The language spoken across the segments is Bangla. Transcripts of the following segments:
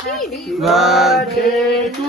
Happy birthday to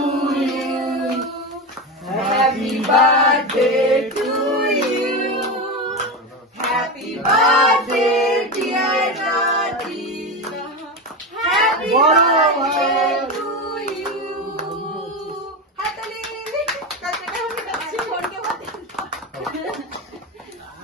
you. Happy birthday to you. Happy birthday, dear Rati. Happy birthday to you.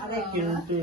আরে কিন্তু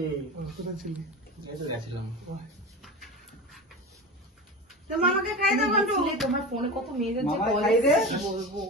তো মামাকে খাই দাও বন্ধু। তোমার ফোনে কত মেয়েদের যে কল এসে বলবো।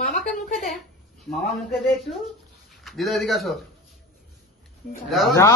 মামাকে মুখে দে। মামা মুখে দে একটু। দিদা এদিকে আসো। যাও যা।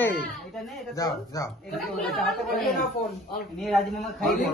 এই এটা নে এটা যাও যাও এটা তো এটা হাতে করে নাও ফোন নিয়ে রাজি মামা খাই দে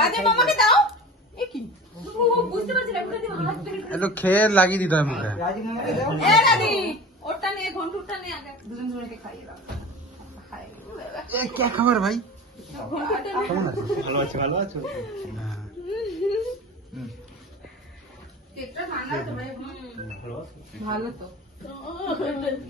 রাজা মামাকে দাও। এ কি? ও বুঝতে পারছি না কোথা থেকে হাত ধরে। এ তো খেয়ে লাগিয়ে দিতে হয় মুখে। রাজি মামাকে দাও এ রানী ওটা নিয়ে ঘন্টুটা নিয়ে আগে দুজন দুজনকে খাইয়ে দাও। খাই। এ কে খাবার ভাই? ঘন্টুটা নিয়ে। কেমন আছিস? ভালো আছো হ্যাঁ। কেকটা ঠান্ডা তো ভাই। ভালো আছো ভালো তো।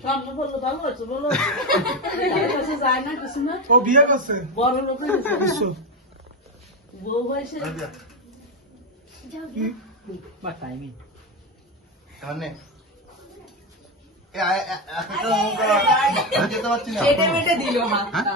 সামনে বললো ভালো আছে বলো তার কাছে যায় না কিছু না ও বিয়ে করছে বড় লোক হয়েছে বউ হয়েছে বা টাইমিং সামনে যেতে পারছি না কেটে মেটে দিল হাতটা।